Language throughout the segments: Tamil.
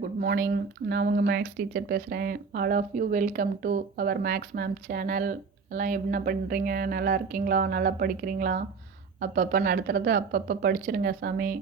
Good morning. நான் உங்கள் மேக்ஸ் டீச்சர் பேசுகிறேன். All of you welcome to our maths ma'am channel. எல்லாம் என்ன பண்ணுறீங்க? நல்லா இருக்கீங்களா? நல்லா படிக்கிறீங்களா? அப்பப்போ நடத்துகிறது அப்பப்போ படிச்சிருங்க சாமி.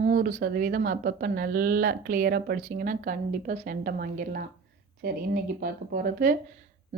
100% அப்பப்போ நல்லா கிளியராக படிச்சிங்கன்னா கண்டிப்பாக சென்டம் வாங்கிடலாம். சரி, இன்றைக்கி பார்க்க போகிறது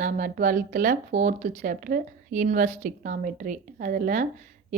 நம்ம 12th 4th சாப்டர் இன்வர்ஸ் டிக்னாமெட்ரி. அதில்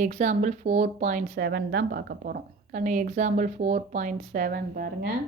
எக்ஸாம்பிள் 4.7 தான் பார்க்க போகிறோம். எக்ஸாம்பிள் 4.7 பாருங்கள்.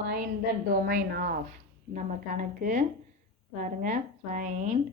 find the domain of நம்ம கணக்கு பாருங்க. find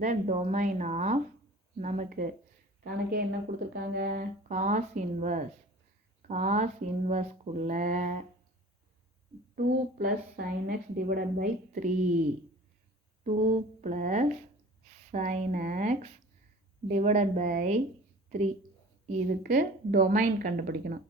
the domain of நமக்கு கணக்கு என்ன கொடுத்துருக்காங்க? cos inverse குள்ள 2 plus sin x divided by 3 2 plus sin x divided by 3 இதுக்கு டொமைன் கண்டுபிடிக்கணும்.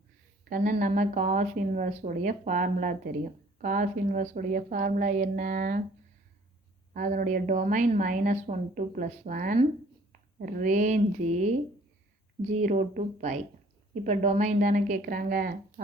நம்ம காஸ் இன்வர்ஸ் உடைய ஃபார்முலா தெரியும். காஸ் இன்வர்ஸ் உடைய ஃபார்முலா என்ன? அதனுடைய டொமைன் -1 to +1, ரேஞ்சு 0 to π. இப்போ டொமைன் தானே கேட்குறாங்க.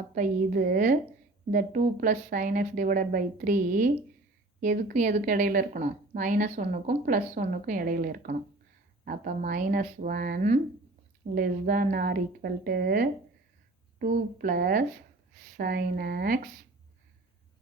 அப்போ இது இந்த 2 plus sin x divided by 3 எதுக்கும் இடையில இருக்கணும்? -1க்கும் +1க்கும் இடையில இருக்கணும். அப்போ -1 less than or equal to 2 plus sin x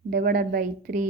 divided by 3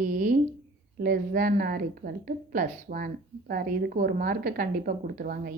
less than or equal to +1. பாரு, இதுக்கு ஒரு மார்க்கை கண்டிப்பாக கொடுத்துருவாங்க.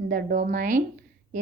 இந்த டொமைன்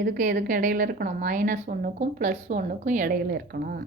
எதுக்கு இடையில இருக்கணும்? -1க்கும் +1க்கும் இடையில இருக்கணும்.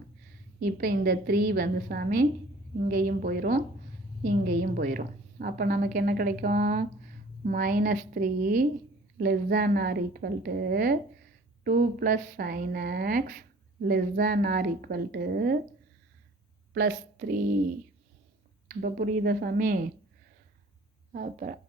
இப்போ இந்த 3 வந்து சாமி இங்கேயும் போயிடும், இங்கேயும் போயிடும். அப்போ நமக்கு என்ன கிடைக்கும்? -3 less than or equal to 2 plus sin x less than or equal to +3. இப்போ புரியுதா சாமி? அப்புறம்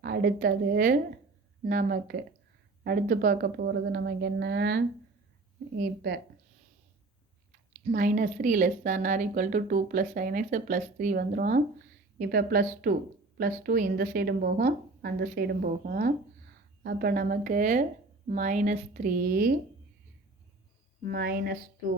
அடுத்து பார்க்க போகிறது நமக்கு என்ன? இப்போ -3 less than or equal to 2 plus sin x +3 வந்துடும். இப்போ +2 இந்த சைடும் போகும், அந்த சைடும் போகும். அப்போ நமக்கு -3 -2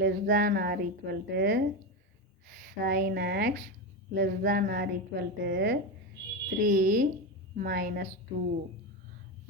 less than or equal to sin x less than or equal to 3 -2.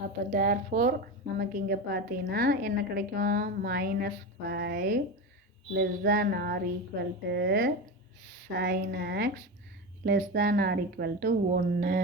அப்போ therefore நமக்கு இங்கே பார்த்தீங்கன்னா என்ன கிடைக்கும்? -5 less than or equal to sin x less than or equal to 1.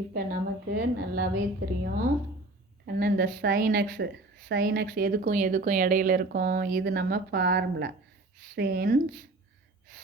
இப்போ நமக்கு நல்லாவே தெரியும் இந்த sin x எதுக்கும் இடையில இருக்கும். இது நம்ம ஃபார்முலா since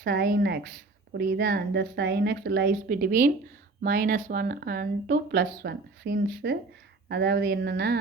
sin x, புரியுதா? இந்த sin x lies between -1 and to +1. since அதாவது என்னன்னா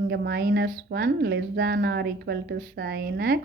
இங்கே -1 less than or equal to sin x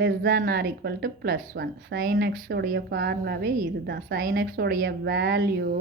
less than or equal to +1. sin x உடைய ஃபார்முலாவே இதுதான். sin x உடைய வேல்யூ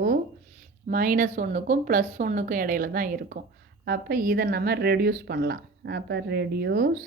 -1க்கும் +1க்கும் இடையில தான் இருக்கும். அப்போ இதை நம்ம ரெடியூஸ் பண்ணலாம். அப்போ ரெடியூஸ்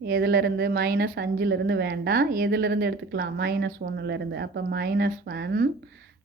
எதுலேருந்து? -5லேருந்து வேண்டாம், எதுலேருந்து எடுத்துக்கலாம்? -1லேருந்து. அப்போ -1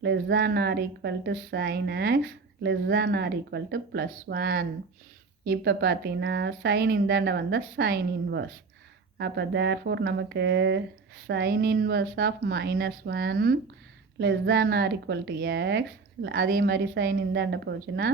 less than or equal to sin x less than or equal to +1. இப்போ பார்த்தீங்கன்னா சைன் இந்தாண்ட வந்தால் சைன் இன்வர்ஸ். அப்போ therefore நமக்கு sin inverse of -1 less than or equal to x, அதே மாதிரி சைன் இந்தாண்ட போச்சுன்னா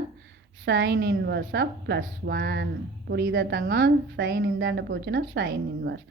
சைன் இன்வர்ஸ் ஆஃப் +1. புரியுதா தங்கம்? சைன் இந்தாண்ட போச்சுன்னா சைன் இன்வர்ஸ்.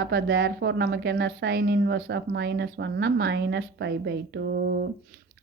அப்போ therefore நமக்கு என்ன? சைன் இன்வர்ஸ் ஆஃப் -1னா -π/2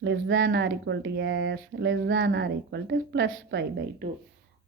less than or equal to s less than or equal to +π/2.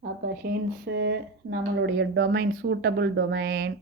அப்போ ஹென்ஸு நம்மளுடைய டொமைன் சூட்டபிள் டொமைன்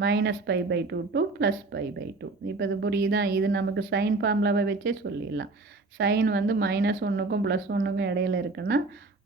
-π/2 to +π/2. இப்போ இது புரியுதா? இது நமக்கு சைன் ஃபார்முலாவை வச்சே சொல்லிடலாம். சைன் வந்து -1க்கும் +1க்கும் இடையில இருக்குன்னா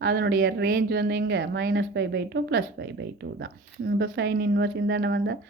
அதனுடைய ரேஞ்ச் வந்து எங்கே? -π/2 +π/2 தான். இப்போ சைன் இன்வர்ஸ் இந்தாண்ட வந்தால்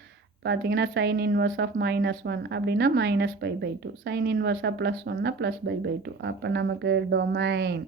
பார்த்தீங்கன்னா சைன் இன்வர்ஸ் ஆஃப் -1 அப்படின்னா -π/2, சைன் இன்வர்ஸ் ஆஃப் +1னா +π/2. அப்போ நமக்கு டொமைன்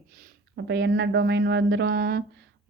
அப்போ என்ன டொமைன் வந்துடும்?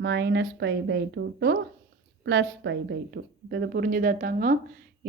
-π/2 to +π/2. இப்போ இது புரிஞ்சுதா தங்கம்?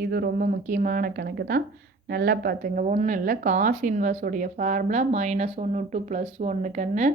இது ரொம்ப முக்கியமான கணக்கு தான். நல்லா பார்த்துங்க. ஒன்றும் இல்லை, காஸ் இன்வர்ஸோடைய ஃபார்முலா -1 to +1 கண்ணு.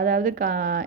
அதாவது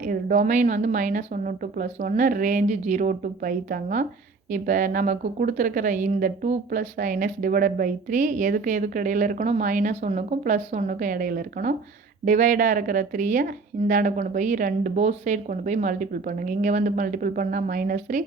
இது டொமைன் வந்து -1 to +1, ரேஞ்சு 0 to π தங்கம். இப்போ நமக்கு கொடுத்துருக்கிற இந்த 2 + sin x டிவைடட் பை 3 எதுக்கு இடையில இருக்கணும்? -1க்கும் +1க்கும் இடையில இருக்கணும். டிவைடாக இருக்கிற 3யை இந்தாண்ட கொண்டு போய் போத் சைடு கொண்டு போய் மல்டிபிள் பண்ணுங்கள். இங்கே வந்து மல்டிபிள் பண்ணால் -3,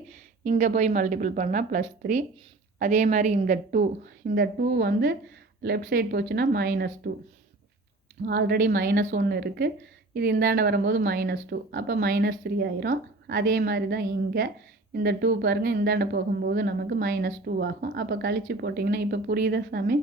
இங்கே போய் மல்டிபிள் பண்ணால் +3. அதே மாதிரி இந்த 2 வந்து லெஃப்ட் சைடு போச்சுன்னா -2. ஆல்ரெடி -1 இருக்குது, இது இந்தாண்ட வரும்போது -2, அப்போ -3 ஆயிரும். அதே மாதிரி தான் இங்கே இந்த 2 பாருங்கள், இந்தாண்ட போகும்போது நமக்கு -2 ஆகும். அப்போ கழித்து போட்டிங்கன்னா இப்போ புரியுதா சாமி?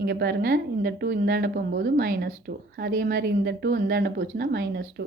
இங்கே பாருங்கள், இந்த 2 இந்தாண்ட போகும்போது -2, அதே மாதிரி இந்த 2 இந்தாண்ட போச்சுன்னா -2.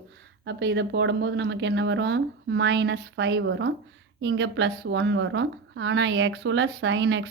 அப்போ இதை போடும்போது நமக்கு என்ன வரும்? -5 வரும். இங்கே +1 வரும். ஆனால் ஆக்சுவலாக sin x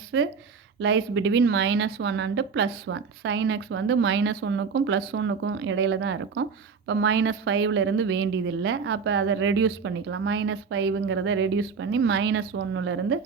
lies between -1 and +1. sin x வந்து -1க்கும் +1க்கும் இடையில தான் இருக்கும். இப்போ -5லேருந்து வேண்டியதில்லை. அப்போ அதை ரெடியூஸ் பண்ணிக்கலாம். -5ங்கிறத ரெடியூஸ் பண்ணி -1லேருந்து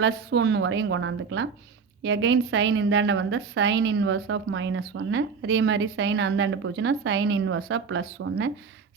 +1 வரையும் கொண்டாந்துக்கலாம். எகைன் சைன் இந்தாண்ட வந்தால் சைன் இன்வர்ஸ் ஆஃப் -1. அதே மாதிரி சைன் அந்தாண்ட போச்சுன்னா sine inverse of +1.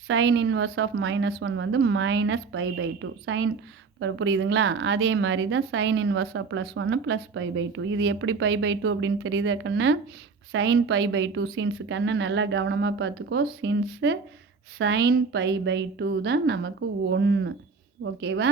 Sine inverse of -1 வந்து -π/2. சைன் புரியுதுங்களா? அதே மாதிரி தான் சைன் இன்வர்ஸ் ஆஃப் +1 +π/2. இது எப்படி π/2 அப்படின்னு தெரியுதா கண்ணு? சைன் π/2 சீன்ஸு கண்ணு நல்லா கவனமாக பார்த்துக்கோ. சீன்ஸு சைன் π/2 தான் நமக்கு 1. ஓகேவா?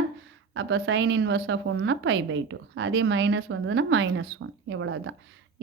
அப்போ சைன் இன்வர்ஸ் ஆஃப் 1னா π/2. அதே மைனஸ் வந்ததுன்னா -1. எவ்வளோ தான்.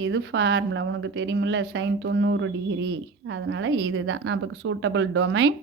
இது ஃபார்முலா உனக்கு தெரியுமில்ல, சைன் 90 டிகிரி. அதனால் இதுதான் நமக்கு சூட்டபிள் டொமைன்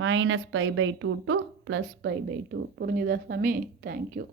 -π/2 to +π/2. புரிஞ்சுதா சாமி? தேங்க்யூ.